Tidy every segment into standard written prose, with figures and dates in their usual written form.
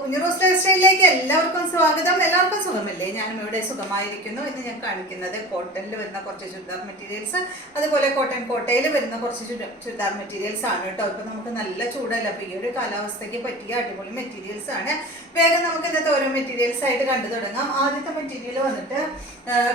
കുഞ്ഞുറോസ് life സ്റ്റൈലിലേക്ക് എല്ലാവർക്കും സ്വാഗതം. എല്ലാവർക്കും സുഖമല്ലേ? ഞാനും ഇവിടെ സുഖമായിരിക്കുന്നു. ഇന്ന് ഞാൻ കാണിക്കുന്നത് കോട്ടണിൽ വരുന്ന കുറച്ച് ചുരിദാർ മെറ്റീരിയൽസ്, അതുപോലെ കോട്ടൺ കോട്ടയിൽ വരുന്ന കുറച്ച് ചുരിദാർ മെറ്റീരിയൽസ് ആണ് കേട്ടോ. ഇപ്പൊ നമുക്ക് നല്ല ചൂടല്ല, അപ്പൊ ഈ ഒരു കാലാവസ്ഥയ്ക്ക് പറ്റിയ അടിപൊളി മെറ്റീരിയൽസ് ആണ്. വേഗം നമുക്ക് ഇന്നത്തെ ഓരോ മെറ്റീരിയൽസ് ആയിട്ട് കണ്ടു തുടങ്ങാം. ആദ്യത്തെ മെറ്റീരിയൽ വന്നിട്ട്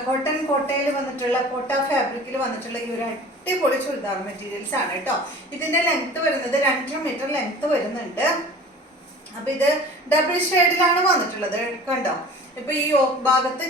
കോട്ടൺ കോട്ടയിൽ വന്നിട്ടുള്ള കോട്ട ഫാബ്രിക്കിൽ വന്നിട്ടുള്ള ഈ ഒരു അടിപൊളി ചുരിദാർ മെറ്റീരിയൽസ് ആണ് കേട്ടോ. ഇതിന്റെ ലെങ്ത് വരുന്നത് 2.5 മീറ്റർ ലെങ്ത് വരുന്നുണ്ട്. അപ്പൊ ഇത് ഡബിൾ ഷെയ്ഡിലാണ് വന്നിട്ടുള്ളത് കണ്ടോ. ഇപ്പൊ ഈ ഭാഗത്ത്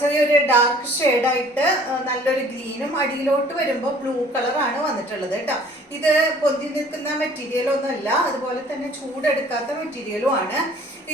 ചെറിയൊരു ഡാർക്ക് ഷെയ്ഡായിട്ട് നല്ലൊരു ഗ്രീനും, അടിയിലോട്ട് വരുമ്പോൾ ബ്ലൂ കളറാണ് വന്നിട്ടുള്ളത് കേട്ടോ. ഇത് പൊന്തി നിൽക്കുന്ന മെറ്റീരിയൽ ഒന്നുമല്ല, അതുപോലെ തന്നെ ചൂടെടുക്കാത്ത മെറ്റീരിയലും ആണ്.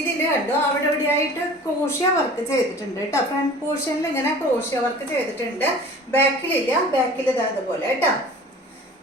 ഇതിന്റെ കണ്ടോ അവിടെ എവിടെയായിട്ട് ക്രോഷ്യ വർക്ക് ചെയ്തിട്ടുണ്ട് കേട്ടോ. ഫ്രണ്ട് പോർഷനിൽ ഇങ്ങനെ ക്രോഷ്യ വർക്ക് ചെയ്തിട്ടുണ്ട്, ബാക്കിലില്ല. ബാക്കിൽ ഇതാ അതുപോലെ കേട്ടോ.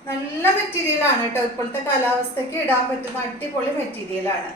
നല്ല മെറ്റീരിയൽ ആണ് കേട്ടോ. ഇപ്പോഴത്തെ കാലാവസ്ഥയ്ക്ക് ഇടാൻ പറ്റുന്ന അടിപൊളി മെറ്റീരിയൽ ആണ്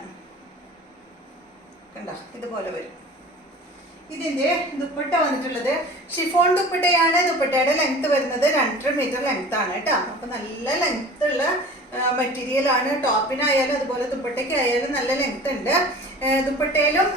കണ്ടോ. ഇതുപോലെ വരും. ഇതിന്റെ ദുപ്പട്ട വന്നിട്ടുള്ളത് ഷിഫോൺ ദുപ്പട്ടയാണ്. ദുപ്പട്ടയുടെ ലെങ്ത് വരുന്നത് 2.5 മീറ്റർ ലെങ്ത് ആണ് കേട്ടോ. അപ്പൊ നല്ല ലെങ്ത് ഉള്ള മെറ്റീരിയൽ ആണ്. ടോപ്പിനായാലും അതുപോലെ ദുപ്പട്ടയ്ക്കായാലും നല്ല ലെങ്ത് ഉണ്ട്. ദുപ്പട്ടയിലും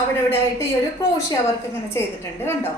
അവിടെ ഇവിടെ ആയിട്ട് ഈ ഒരു ക്രോഷ്യ വർക്ക് ഇങ്ങനെ ചെയ്തിട്ടുണ്ട് കണ്ടോ.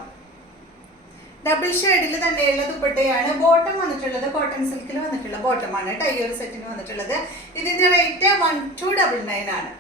ഡബിൾ ഷെയ്ഡിൽ തന്നെയുള്ള ദുപ്പട്ടയാണ്. ബോട്ടം വന്നിട്ടുള്ളത് കോട്ടൺ സിൽക്കിൽ വന്നിട്ടുള്ള ബോട്ടമാണ് കേട്ടോ ഈ ഒരു സെറ്റിന് വന്നിട്ടുള്ളത്. ഇതിന്റെ റേറ്റ് 1299 ആണ്.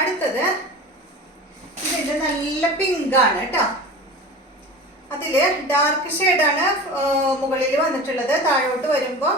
അടുത്തത് ഇതിന്റെ നല്ല പിങ്ക് ആണ് കേട്ടോ. അതില് ഡാർക്ക് ഷെയ്ഡാണ് മുകളിൽ വന്നിട്ടുള്ളത്. താഴോട്ട് വരുമ്പോൾ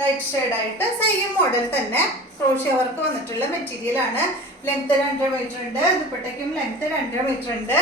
ലൈറ്റ് ഷെയ്ഡായിട്ട് സെയിം മോഡൽ തന്നെ ക്രോഷ്യ വർക്ക് വന്നിട്ടുള്ള മെറ്റീരിയൽ ആണ്. ലെങ്ത് 2.5 മീറ്റർ ഉണ്ട്. ദുപ്പട്ടയ്ക്കും ലെങ്ത് 2.5 മീറ്റർ ഉണ്ട്.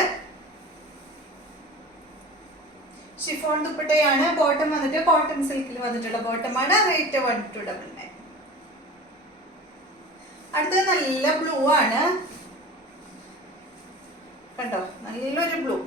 ഷിഫോൺ ദുപ്പട്ടയാണ്. ബോട്ടം വന്നിട്ട് കോട്ടൺ സിൽക്കിൽ വന്നിട്ടുള്ള ബോട്ടമാണ്. റേറ്റ് 1299. അടുത്തത് നല്ല ബ്ലൂ ആണ് കണ്ടോ. നല്ലൊരു ബ്ലൂ,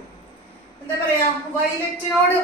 എന്താ പറയാ, വയലറ്റിനോട്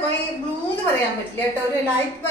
ബ്ലൂ എന്ന് പറയാൻ പറ്റില്ല കേട്ടോ. ഒരു ലൈറ്റ്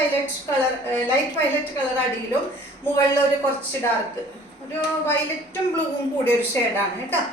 വയലറ്റ് കളർ അടിയിലും മുകളിൽ ഒരു കുറച്ച് ഡാർക്ക്, ഒരു വയലറ്റും ബ്ലൂവും കൂടിയ ഒരു ഷെയ്ഡാണ് കേട്ടോ.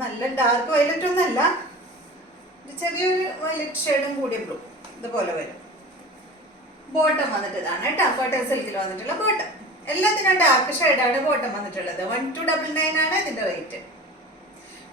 നല്ല ഡാർക്ക് വയലറ്റ് ഒന്നല്ല, ചെറിയൊരു വയലറ്റ് ഷെയ്ഡും കൂടിയ ബ്ലൂ ഇതുപോലെ വരും. ബോട്ടം വന്നിട്ട് ഇതാണ് കേട്ടോ. കോട്ടൺ സിൽക്കിൽ വന്നിട്ടുള്ള ബോട്ടം. എല്ലാത്തിനും ഡാർക്ക് ഷെയ്ഡാണ് ബോട്ടം വന്നിട്ടുള്ളത്. 1299 ആണ് ഇതിന്റെ റേറ്റ്.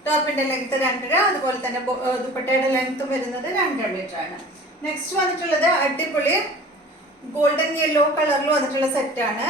ടോപ്പിന്റെ ലെങ്ത് 2.5, അതുപോലെ തന്നെ ദുപ്പട്ടയുടെ ലെങ്ത്തും വരുന്നത് 2.5 മീറ്റർ ആണ്. നെക്സ്റ്റ് വന്നിട്ടുള്ളത് അടിപൊളി ഗോൾഡൻ യെല്ലോ കളറിൽ വന്നിട്ടുള്ള സെറ്റാണ്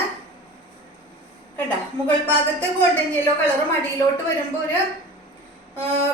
കണ്ടോ. മുകൾ ഭാഗത്ത് ഗോൾഡൻ യെല്ലോ കളറും അടിയിലോട്ട് വരുമ്പോൾ ഒരു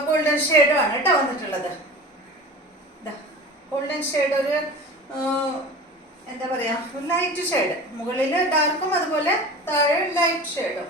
ഗോൾഡൻ ഷെയ്ഡും ആണ് കേട്ടോ വന്നിട്ടുള്ളത്. ഗോൾഡൻ ഷെയ്ഡ് ഒരു എന്താ പറയാ, ലൈറ്റ് ഷെയ്ഡ്. മുകളിൽ ഡാർക്കും അതുപോലെ താഴെ ലൈറ്റ് ഷെയ്ഡും.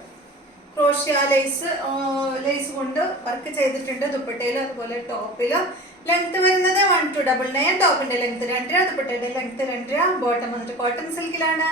ക്രോഷ്യ ലേസ് കൊണ്ട് വർക്ക് ചെയ്തിട്ടുണ്ട് ദുപ്പട്ടയിലും അതുപോലെ ടോപ്പിലും. ലെങ്ത് വരുന്നത് 1299. ടോപ്പിന്റെ ലെങ്ത് 2.5, ദുപ്പട്ടയുടെ ലെങ്ത് 2.5. ബോട്ടം വന്നിട്ട് കോട്ടൺ സിൽക്കിലാണ്.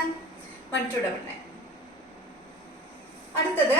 1299. അടുത്തത്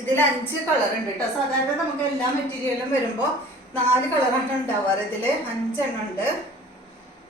ഇതിൽ 5 കളർ ഉണ്ട് കേട്ടോ. സാധാരണ നമുക്ക് എല്ലാ മെറ്റീരിയലും വരുമ്പോൾ 4 കളറാണ് ഉണ്ടാവാറ്. ഇതില് 5 എണ്ണം ഉണ്ട്.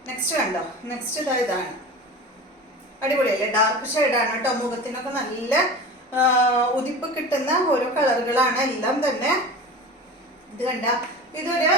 നെക്സ്റ്റ് കണ്ടോ. നെക്സ്റ്റ് ഇതാണ്. അടിപൊളിയല്ലേ, ഡാർക്ക് ഷെയ്ഡാണ് കേട്ടോ. മുഖത്തിനൊക്കെ നല്ല ഉതിപ്പ് കിട്ടുന്ന ഓരോ കളറുകളാണ് എല്ലാം തന്നെ. ഇത് കണ്ട, ഇതൊരു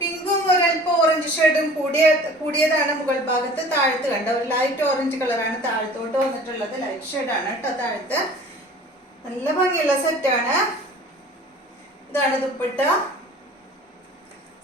പിങ്കും ഒരല്പം ഓറഞ്ച് ഷെയ്ഡും കൂടിയതാണ് മുകൾ ഭാഗത്ത്. താഴത്ത് കണ്ട ഒരു ലൈറ്റ് ഓറഞ്ച് കളറാണ് താഴത്തോട്ട് വന്നിട്ടുള്ളത്. ലൈറ്റ് ഷെയ്ഡാണ് കേട്ടോ താഴത്ത്. നല്ല ഭംഗിയുള്ള സെറ്റാണ്. ഇതാണ് ദുപ്പട്ട,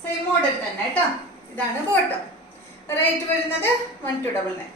സെയിം മോഡൽ തന്നെ കേട്ടോ. ഇതാണ് ബോട്ടം. റേറ്റ് വരുന്നത് 1299.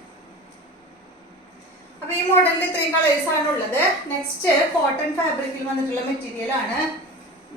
അപ്പൊ ഈ മോഡലിൽ 3 കളേഴ്സ് ആണ് ഉള്ളത്. നെക്സ്റ്റ് കോട്ടൺ ഫാബ്രിക്കിൽ വന്നിട്ടുള്ള മെറ്റീരിയൽ ആണ്.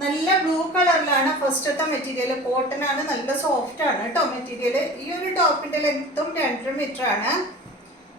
നല്ല ബ്ലൂ കളറിലാണ് ഫസ്റ്റത്തെ മെറ്റീരിയൽ. കോട്ടൺ ആണ്, നല്ല സോഫ്റ്റ് ആണ് കേട്ടോ മെറ്റീരിയൽ. ഈ ഒരു ടോപ്പിന്റെ ലെങ്ത്തും 2.5 മീറ്റർ ആണ്.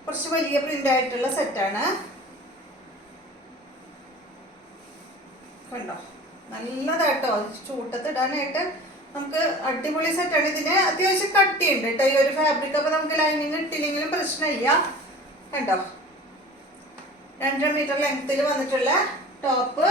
കുറച്ച് വലിയ പ്രിന്റ് ആയിട്ടുള്ള സെറ്റാണ് കണ്ടോ. നല്ലതാട്ടോ ചൂട്ടത്ത് ഇടാനായിട്ട് നമുക്ക് അടിപൊളി സെറ്റാണ്. ഇതിന് അത്യാവശ്യം കട്ടിയുണ്ട് കേട്ടോ ഈ ഒരു ഫാബ്രിക്. അപ്പൊ നമുക്ക് ലൈനിങ് ഇട്ടില്ലെങ്കിലും പ്രശ്നമില്ല കണ്ടോ. 2.5 മീറ്റർ ലെങ്ത്തിൽ വന്നിട്ടുള്ള ടോപ്പ്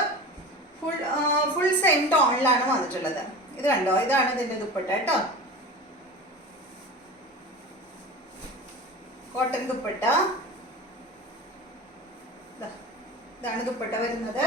ഫുൾ സെയിം ടോണിലാണ് വന്നിട്ടുള്ളത്. ഇത് കണ്ടോ. ഇതാണ് ഇതിന്റെ ദുപ്പട്ട കേട്ടോ. കോട്ടൺ ദുപ്പട്ട. ഇതാണ് ദുപ്പട്ട വരുന്നത്.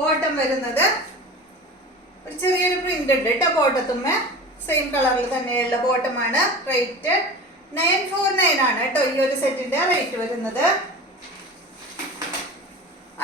ബോട്ടം വരുന്നത് ഒരു ചെറിയൊരു പ്രിന്റ് ഉണ്ട് കേട്ടോ ബോട്ടത്തുമ്മ. സെയിം കളറിൽ തന്നെയുള്ള ബോട്ടമാണ്. റേറ്റ് 949 ആണ് കേട്ടോ ഈ ഒരു സെറ്റിന്റെ റേറ്റ് വരുന്നത്.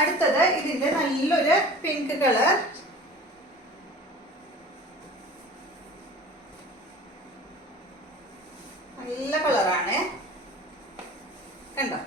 അടുത്തത് ഇതിന്റെ നല്ലൊരു പിങ്ക് കളർ. നല്ല കളറാണ്, കണ്ടോ?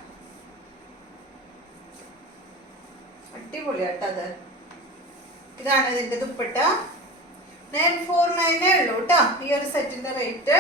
അടിപൊളിയാട്ടത്. ഇതാണ് ഇതിന്റെ ദുപ്പട്ട. 949 ഉള്ളൂ കേട്ടോ ഈ ഒരു സെറ്റിന്റെ റേറ്റ്.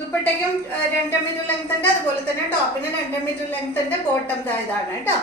ദുപ്പട്ടയ്ക്കും 2 മീറ്റർ ലെങ്ത് ഉണ്ട്, അതുപോലെ തന്നെ ടോപ്പിന് 2 മീറ്റർ ലെങ്ത് ഉണ്ട്. ബോട്ടം ഇതാണ് കേട്ടോ.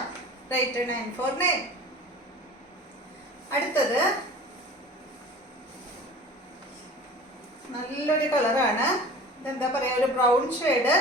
റേറ്റ് 949. അടുത്തത് നല്ലൊരു കളറാണ്. ഇതെന്താ പറയാ, ഒരു ബ്രൗൺ ഷെയ്ഡ്,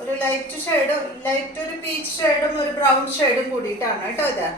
ഒരു ലൈറ്റ് ഷെയ്ഡും, ലൈറ്റ് ഒരു പീച്ച് ഷെയ്ഡും ഒരു ബ്രൗൺ ഷെയ്ഡും കൂടിയിട്ടാണ് കേട്ടോ ഇത്.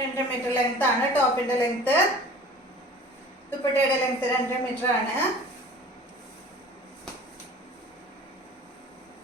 2 മീറ്റർ ലെങ്ത് ആണ് ടോപ്പിന്റെ ലെങ്ത്. ദുപ്പട്ടയുടെ ലെങ്ത് 2 മീറ്റർ ആണ്.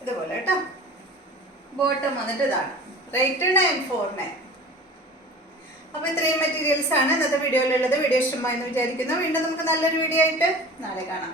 ഇതുപോലെ കേട്ടോ. ബോട്ടം വന്നിട്ട് ഇതാണ്. റേറ്റ് 949. അപ്പോൾ ഇത്രയും മെറ്റീരിയൽസ് ആണ് ഇന്നത്തെ വീഡിയോയിലുള്ളത്. വീഡിയോ ഇഷ്ടമായെന്ന് വിചാരിക്കുന്നു. വീണ്ടും നമുക്ക് നല്ലൊരു വീഡിയോ ആയിട്ട് നാളെ കാണാം.